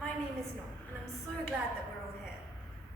My name is Norm, and I'm so glad that we're all here.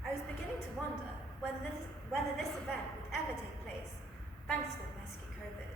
I was beginning to wonder whether this event would ever take place, thanks to the pesky COVID.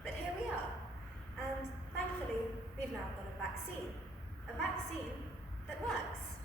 But here we are, and thankfully, we've now got a vaccine. A vaccine that works.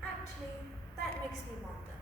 Actually, that makes me wonder,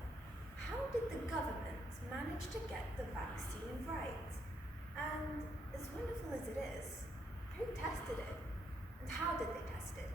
how did the government manage to get the vaccine right? And as wonderful as it is, who tested it? And how did they test it?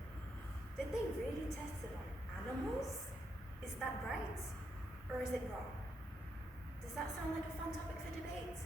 Did they really test it on animals? Is that right? Or is it wrong? Does that sound like a fun topic for debate?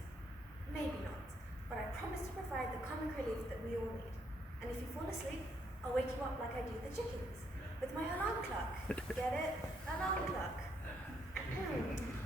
Maybe not, but I promise to provide the comic relief that we all need. And if you fall asleep, I'll wake you up like I do the chickens, with my alarm clock. Get it? Alarm clock.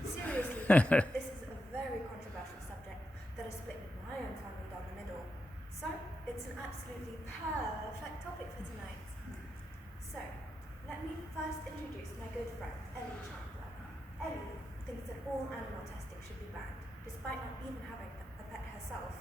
Seriously, this is a very controversial subject that has split my own family down the middle. So, it's an absolutely perfect topic for tonight. So, let me first introduce my good friend, Ellie Chandler. Ellie thinks that all animal testing should be banned, despite not even having a pet herself.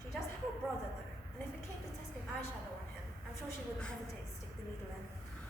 She does have a brother though, and if it came to testing eyeshadow on him, I'm sure she wouldn't hesitate to stick the needle in.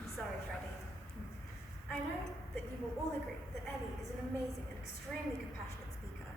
Sorry, Freddie. I know that you will all agree that Ellie is an amazing and extremely compassionate speaker.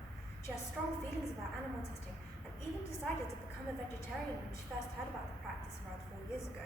She has strong feelings about animal testing and even decided to become a vegetarian when she first heard about the practice around 4 years ago.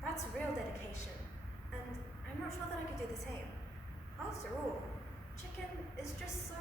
That's real dedication, and I'm not sure that I could do the same. After all, chicken is just so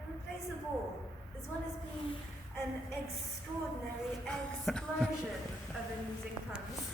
irreplaceable, as well as being an extraordinary explosion of amusing puns.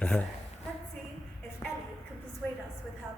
So, let's see if Ellie can persuade us with her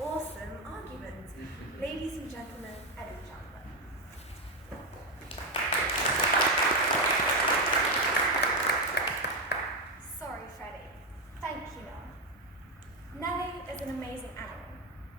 awesome argument. Ladies and gentlemen, Ellie Chandler. Sorry, Freddie. Thank you, Mum. Nellie is an amazing animal.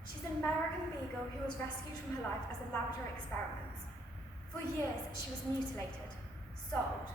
She's an American beagle who was rescued from her life as a laboratory experiment. For years, she was mutilated, sold,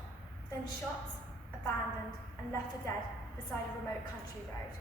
then shot, abandoned, and left for dead beside a remote country road.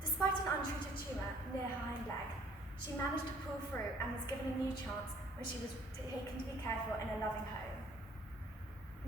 Despite an untreated tumour near her hind leg, she managed to pull through and was given a new chance when she was taken to be cared for in a loving home.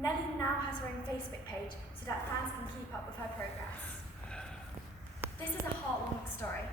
Nellie now has her own Facebook page so that fans can keep up with her progress. This is a heartwarming story,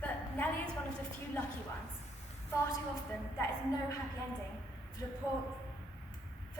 but Nellie is one of the few lucky ones. Far too often, there is no happy ending for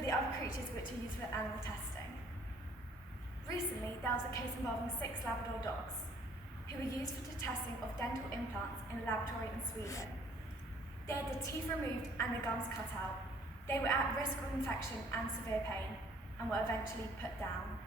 the other creatures which are used for animal testing. Recently, there was a case involving 6 Labrador dogs who were used for the testing of dental implants in a laboratory in Sweden. They had their teeth removed and their gums cut out. They were at risk of infection and severe pain and were eventually put down.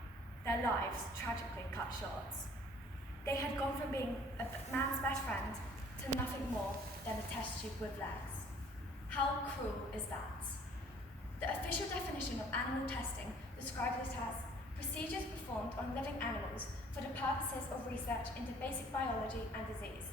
Their lives tragically cut short. They had gone from being a man's best friend to nothing more than a test tube with legs. How cruel is that? The official definition of animal testing describes it as procedures performed on living animals for the purposes of research into basic biology and disease.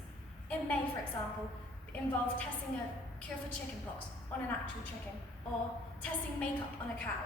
It may, for example, involve testing a cure for chickenpox on an actual chicken, or testing makeup on a cow.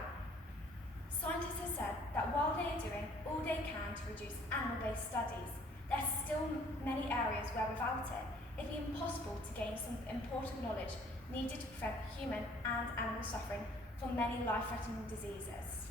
Scientists have said that while they are doing all they can to reduce animal-based studies, there are still many areas where without it, it'd be impossible to gain some important knowledge needed to prevent human and animal suffering from many life-threatening diseases.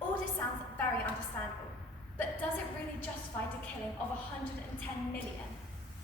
All this sounds very understandable, but does it really justify the killing of 110 million?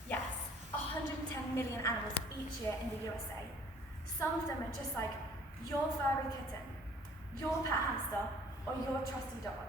Yes, 110 million animals each year in the USA. Some of them are just like your furry kitten, your pet hamster, or your trusty dog.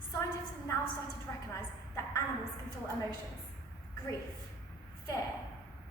Scientists have now started to recognise that animals can feel emotions, grief, fear,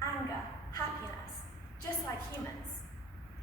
anger, happiness, just like humans.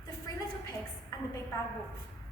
The 3 little pigs and the big bad wolf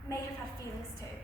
may have had feelings too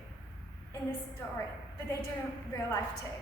in this story, but they do in real life too.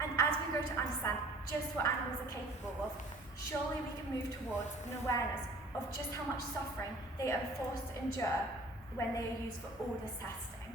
And as we grow to understand just what animals are capable of, surely we can move towards an awareness of just how much suffering they are forced to endure when they are used for all this testing.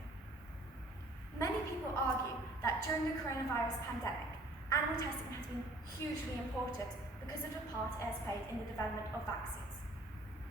Many people argue that during the coronavirus pandemic, animal testing has been hugely important because of the part it has played in the development of vaccines.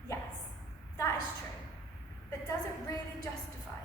Yes, that is true, but does it really justify?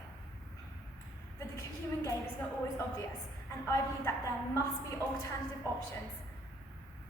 But the human gain is not always obvious, and I believe that there must be alternative options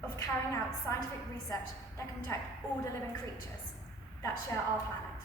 of carrying out scientific research that can protect all the living creatures that share our planet.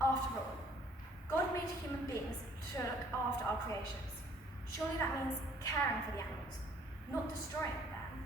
After all, God made human beings to look after our creations. Surely that means caring for the animals, not destroying them.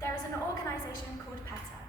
There is an organisation called PETA,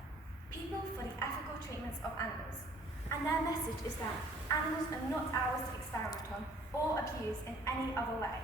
People for the Ethical Treatment of Animals, and their message is that animals are not ours to experiment on or abuse in any other way.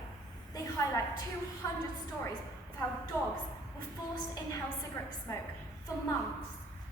They highlight 200 stories of how dogs were forced to inhale cigarette smoke for months,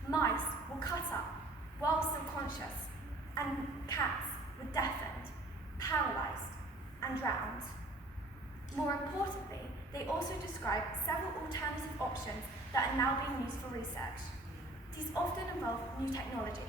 mice were cut up while still conscious, and cats were deafened, paralysed, and drowned. More importantly, they also describe several alternative options that are now being used for research. These often involve new technology,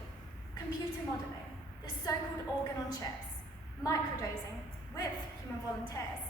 computer modelling, the so-called organ on chips, microdosing with human volunteers,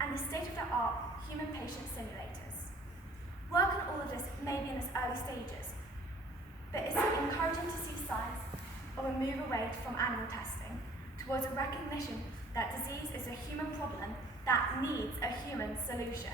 and the state-of-the-art human patient simulators. Work on all of this may be in its early stages, but it's encouraging to see signs of a move away from animal testing towards a recognition that disease is a human problem that needs a human solution.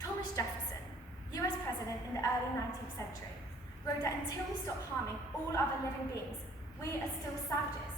Thomas Jefferson, US President in the early 19th century, wrote that until we stop harming all other living beings, we are still savages.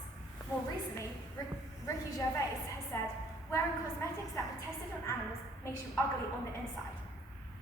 More recently, Ricky Gervais has said, wearing cosmetics that were tested on animals makes you ugly on the inside.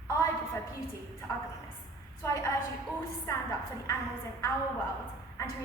I prefer beauty to ugliness, so I urge you all to stand up for the animals in our world and to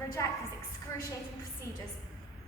reject these excruciating procedures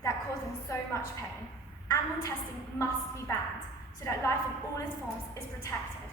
that cause them so much pain. Animal testing must be banned so that life in all its forms is protected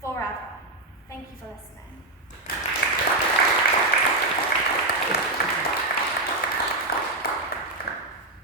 forever. Thank you for listening.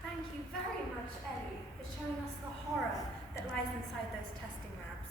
Thank you very much, Ellie, for showing us the horror that lies inside those testing labs.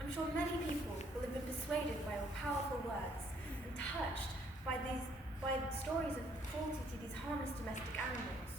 I'm sure many people will have been persuaded by your powerful words and touched by the stories of cruelty to these harmless domestic animals.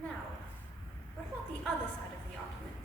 Now, what about the other side of the argument?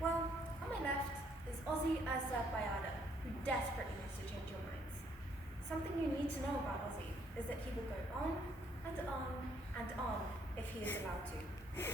Well, on my left is Ozzy Ursa Bayada, who desperately wants to change your minds. Something you need to know about Ozzy is that he will go on and on and on if he is allowed to.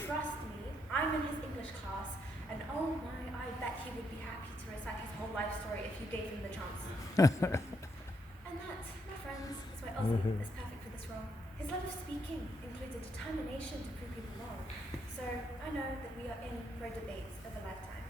Trust me, I'm in his English class, and oh my, I bet he would be happy to recite his whole life story if you gave him the chance. And that, my friends, is why Ozzy is perfect for this role. His love of speaking includes a determination to prove people wrong. So I know that we are in for a debate of a lifetime.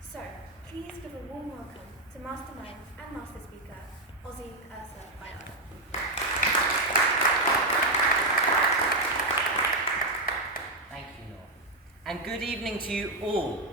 So please give a warm welcome to Mastermind and Master Speaker, Ozzy Ursa Bayada. Thank you, Noor. And good evening to you all,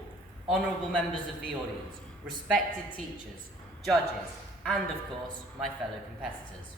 honourable members of the audience, respected teachers, judges, and of course, my fellow competitors.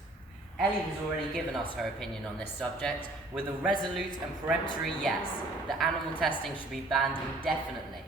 Ellie has already given us her opinion on this subject with a resolute and peremptory yes that animal testing should be banned indefinitely.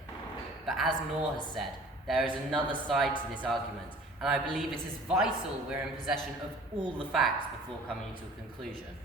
But as Noor has said, there is another side to this argument, and I believe it is vital we're in possession of all the facts before coming to a conclusion.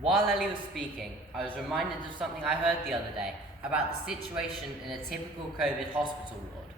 While Ellie was speaking, I was reminded of something I heard the other day about the situation in a typical COVID hospital ward.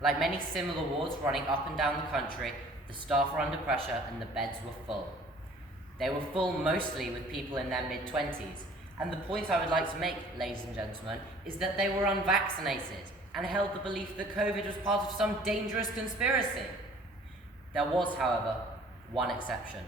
Like many similar wards running up and down the country, the staff were under pressure and the beds were full. They were full mostly with people in their mid-20s, and the point I would like to make, ladies and gentlemen, is that they were unvaccinated and held the belief that COVID was part of some dangerous conspiracy. There was, however, one exception.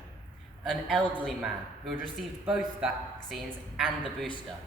An elderly man who had received both vaccines and the booster.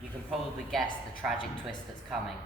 You can probably guess the tragic twist that's coming,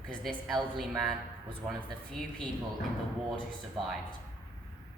because this elderly man was one of the few people in the ward who survived.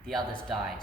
The others died,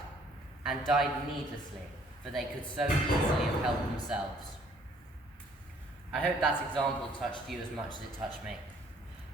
and died needlessly, for they could so easily have helped themselves. I hope that example touched you as much as it touched me.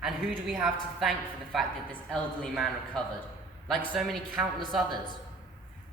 And who do we have to thank for the fact that this elderly man recovered, like so many countless others?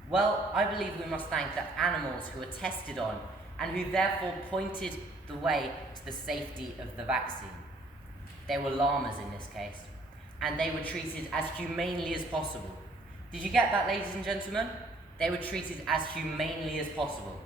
Well, I believe we must thank the animals who were tested on and who therefore pointed the way to the safety of the vaccine. They were llamas in this case, and they were treated as humanely as possible. Did you get that, ladies and gentlemen? They were treated as humanely as possible.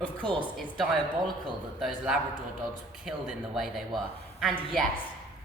Of course, it's diabolical that those Labrador dogs were killed in the way they were. And yes,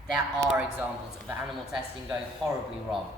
there are examples of animal testing going horribly wrong.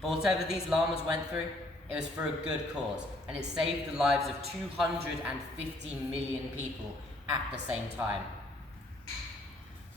But whatever these llamas went through, it was for a good cause, and it saved the lives of 250 million people at the same time.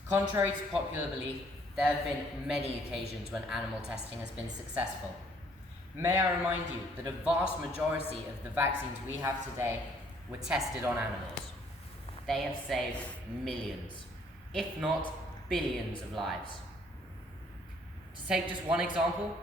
Contrary to popular belief, there have been many occasions when animal testing has been successful. May I remind you that a vast majority of the vaccines we have today were tested on animals. They have saved millions, if not billions of lives. To take just one example,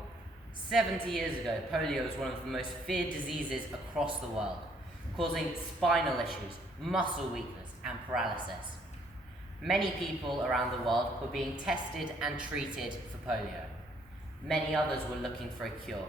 70 years ago, polio was one of the most feared diseases across the world, causing spinal issues, muscle weakness, and paralysis. Many people around the world were being tested and treated for polio. Many others were looking for a cure.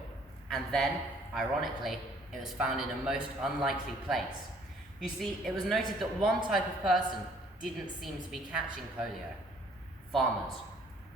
And then, ironically, it was found in a most unlikely place. You see, it was noted that one type of person didn't seem to be catching polio: farmers.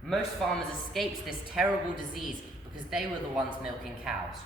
Most farmers escaped this terrible disease because they were the ones milking cows.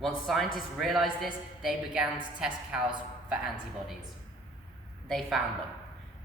Once scientists realized this, they began to test cows for antibodies. They found them.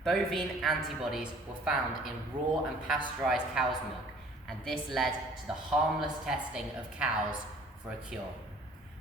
Bovine antibodies were found in raw and pasteurized cow's milk, and this led to the harmless testing of cows for a cure.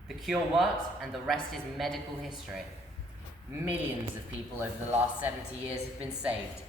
The cure worked, and the rest is medical history. Millions of people over the last 70 years have been saved,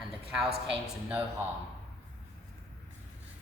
and the cows came to no harm.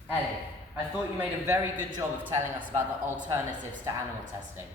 Ellie, I thought you made a very good job of telling us about the alternatives to animal testing.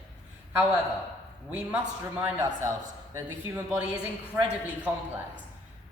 However, we must remind ourselves that the human body is incredibly complex,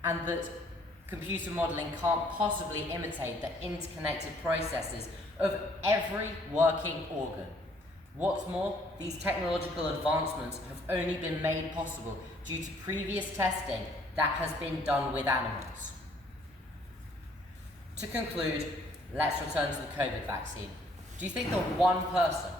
and that computer modelling can't possibly imitate the interconnected processes of every working organ. What's more, these technological advancements have only been made possible due to previous testing that has been done with animals. To conclude, let's return to the COVID vaccine. Do you think that one person,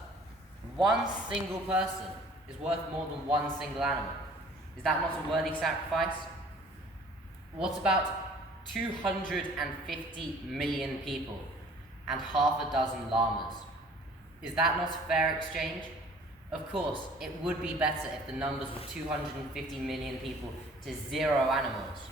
one single person, is worth more than one single animal? Is that not a worthy sacrifice? What about 250 million people and half a dozen llamas? Is that not a fair exchange? Of course, it would be better if the numbers were 250 million people to 0 animals.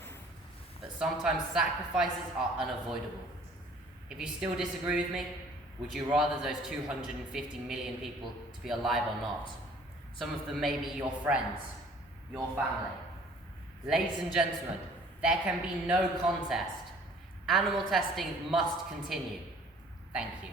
But sometimes sacrifices are unavoidable. If you still disagree with me, would you rather those 250 million people to be alive or not? Some of them may be your friends, your family. Ladies and gentlemen, there can be no contest. Animal testing must continue. Thank you.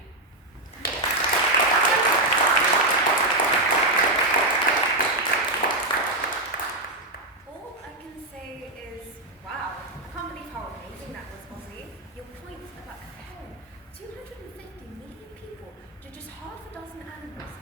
All I can say is, wow, I can't believe how amazing that was, Ozzy. Your point about comparing 250 million people to just half a dozen animals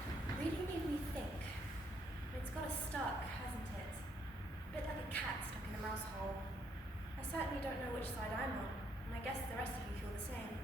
really made me think. It's got us stuck, hasn't it? A bit like a cat stuck in a mouse hole. I certainly don't know which side I'm on, and I guess the rest of you feel the same.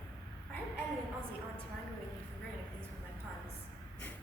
I hope Ellie and Ozzy aren't too angry with me for ruining these with my puns.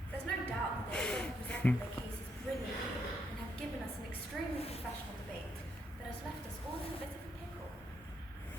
There's no doubt that they've both presented their cases brilliantly and have given us an extremely professional debate that has left us all in a bit of a pickle.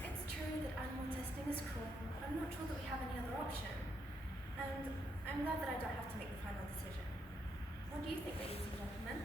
It's true that animal testing is cruel, but I'm not sure that we have any other option. And I'm glad that I don't have to make the final decision. What do you think, ladies and gentlemen?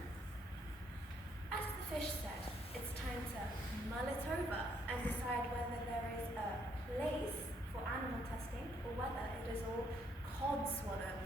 As the fish said, it's time to mull it over and decide whether there is a place for animal testing or whether it is all codswallop.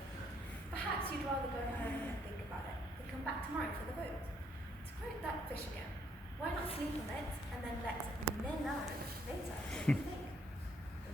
Perhaps you'd rather go home and think about it and come back tomorrow for the vote. To quote that fish again, why not sleep on it and then let me know later what you think?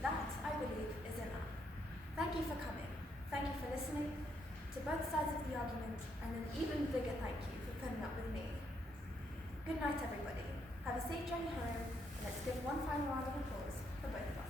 That, I believe, is enough. Thank you for coming. Thank you for listening to both sides of the argument, and an even bigger thank you for putting up with me. Good night, everybody. Have a safe journey home, and let's give one final round of applause for both of us.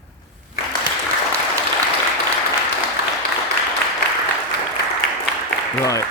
Right.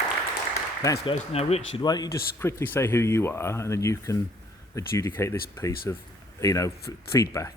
Thanks, guys. Now, Richard, why don't you just quickly say who you are, and then you can adjudicate this piece of, feedback.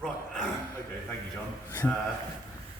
Right. Okay. Thank you, John.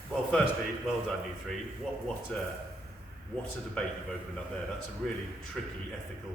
Well, firstly, well done, you three. What a debate you've opened up there. That's a really tricky ethical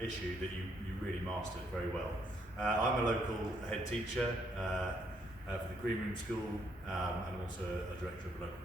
issue that you really mastered very well. I'm a local head teacher for the Green Room School, and I'm also a director of a local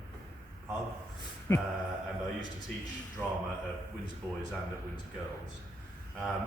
pub. And I used to teach drama at Windsor Boys and at Windsor Girls.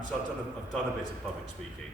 So I've done a bit of public speaking,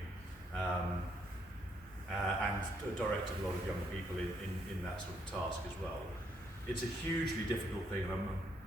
and directed a lot of young people in that sort of task as well. It's a hugely difficult thing, and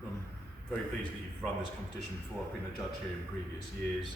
I'm very pleased that you've run this competition before. I've been a judge here in previous years.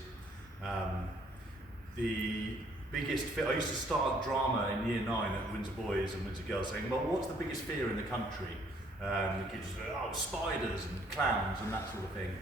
The biggest fear, I used to start drama in year 9 at Windsor Boys and Windsor Girls saying, well, what's the biggest fear in the country? The kids would say, oh, spiders and clowns and that sort of thing.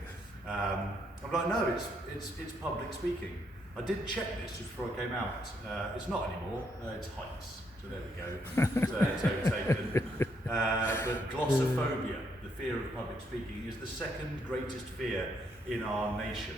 I'm like, no, it's public speaking. I did check this just before I came out. It's not anymore. It's heights. So there we go. So it's overtaken. But glossophobia, the fear of public speaking, is the second greatest fear in our nation.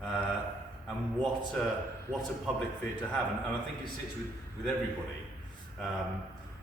And what a public fear to have. And I think it sits with everybody.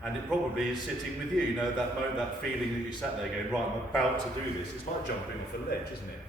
And it probably is sitting with you. You know, that feeling that you sat there going, right, I'm about to do this. It's like jumping off a ledge, isn't it?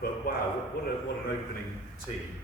But wow, what an opening team.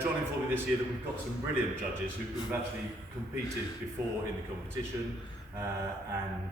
John informed me this year that we've got some brilliant judges who've actually competed before in the competition, and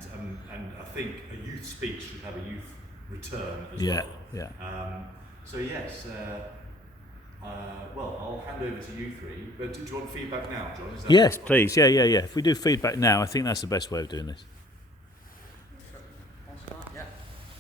I think a youth speech should have a youth return as well. Yeah. So yes, well, I'll hand over to you three. But do you want feedback now, John? Is that Yes, please. Yeah. If we do feedback now, I think that's the best way of doing this. I'll start, yeah.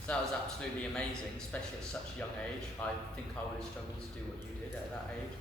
So that was absolutely amazing, especially at such a young age. I think I would have struggled to do what you did at that age.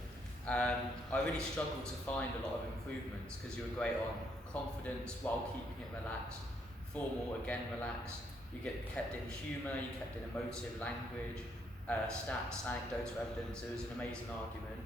I really struggled to find a lot of improvements because you were great on confidence while keeping it relaxed, formal again relaxed. You kept in humour, you kept in emotive language, stats, anecdotal evidence. It was an amazing argument.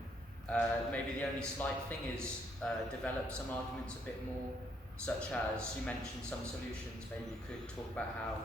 Maybe the only slight thing is develop some arguments a bit more, such as you mentioned some solutions. Maybe you could talk about how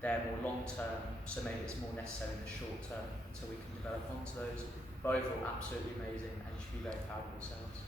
they're more long term, so maybe it's more necessary in the short term until we can develop onto those. But overall, absolutely amazing, and you should be very proud of yourselves.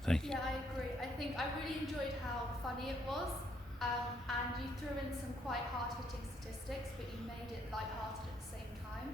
Thank you. Yeah, I agree. I think I really enjoyed how funny it was, and you threw in some quite hard-hitting statistics, but you made it light-hearted at the same time.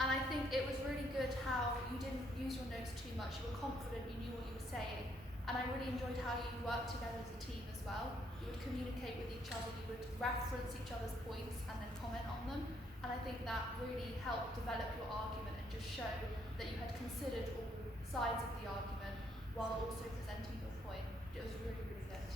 And I think it was really good how you didn't use your notes too much. You were confident, you knew what you were saying, and I really enjoyed how you worked together as a team as well. You would communicate with each other, you would reference each other's points and then comment on them. And I think that really helped develop your argument and just show that you had considered all sides of the argument while also presenting your point. It was really, really good.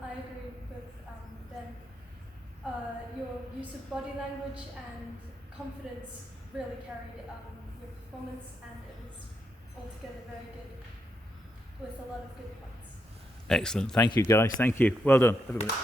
I agree with Ben. Your use of body language and confidence really carried your performance, and it was altogether very good with a lot of good points. Excellent. Thank you, guys. Thank you. Well done, everybody.